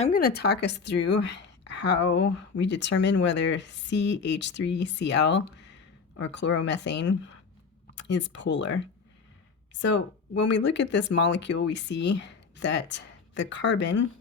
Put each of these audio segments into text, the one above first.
I'm going to talk us through how we determine whether CH3Cl or chloromethane is polar. So when we look at this molecule, we see that the carbon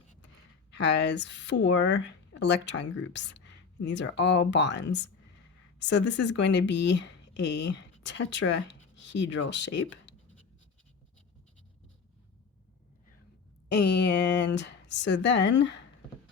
has 4 electron groups, and these are all bonds. So this is going to be a tetrahedral shape. And so then,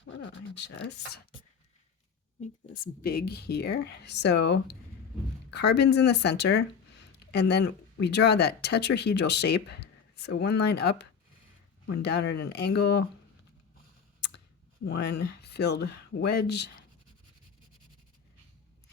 why don't I just make this big here? So carbon's in the center, and then we draw that tetrahedral shape. So one line up, one down at an angle, one filled wedge,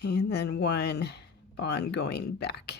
and then one bond going back.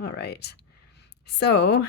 All right. So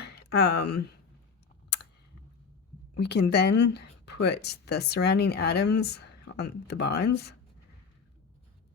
we can then put the surrounding atoms on the bonds,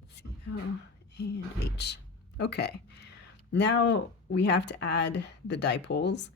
Cl and H. Okay, now we have to add the dipoles.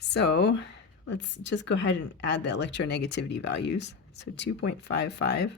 So let's just go ahead and add the electronegativity values. So 2.55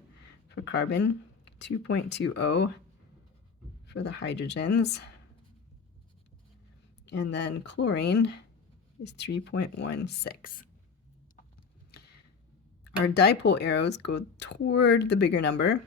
for carbon, 2.20 for the hydrogens, and then chlorine is 3.16. Our dipole arrows go toward the bigger number.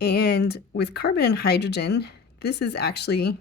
And with carbon and hydrogen, this is actually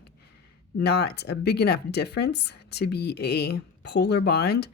not a big enough difference to be a polar bond,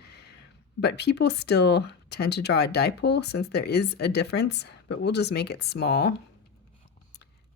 but people still tend to draw a dipole since there is a difference, but we'll just make it small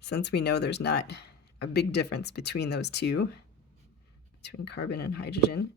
since we know there's not a big difference between those two, between carbon and hydrogen.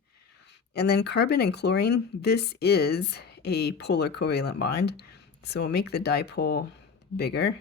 And then carbon and chlorine, this is a polar covalent bond, so we'll make the dipole bigger.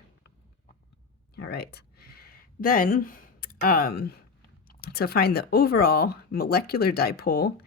All right. Then, to find the overall molecular dipole,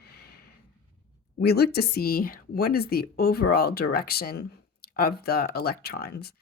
we look to see what is the overall direction of the electrons.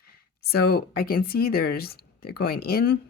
So I can see they're going in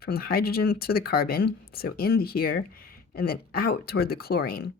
from the hydrogen to the carbon, so into here, and then out toward the chlorine.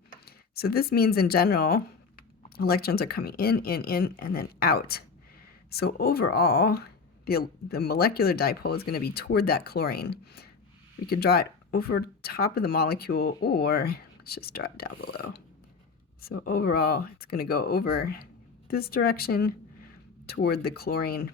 So this means in general, electrons are coming in, and then out. So overall, the molecular dipole is going to be toward that chlorine. We could draw it over top of the molecule, or let's just draw it down below. So overall, it's going to go over this direction toward the chlorine,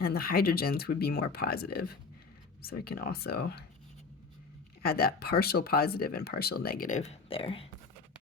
and the hydrogens would be more positive. So I can also add that partial positive and partial negative there.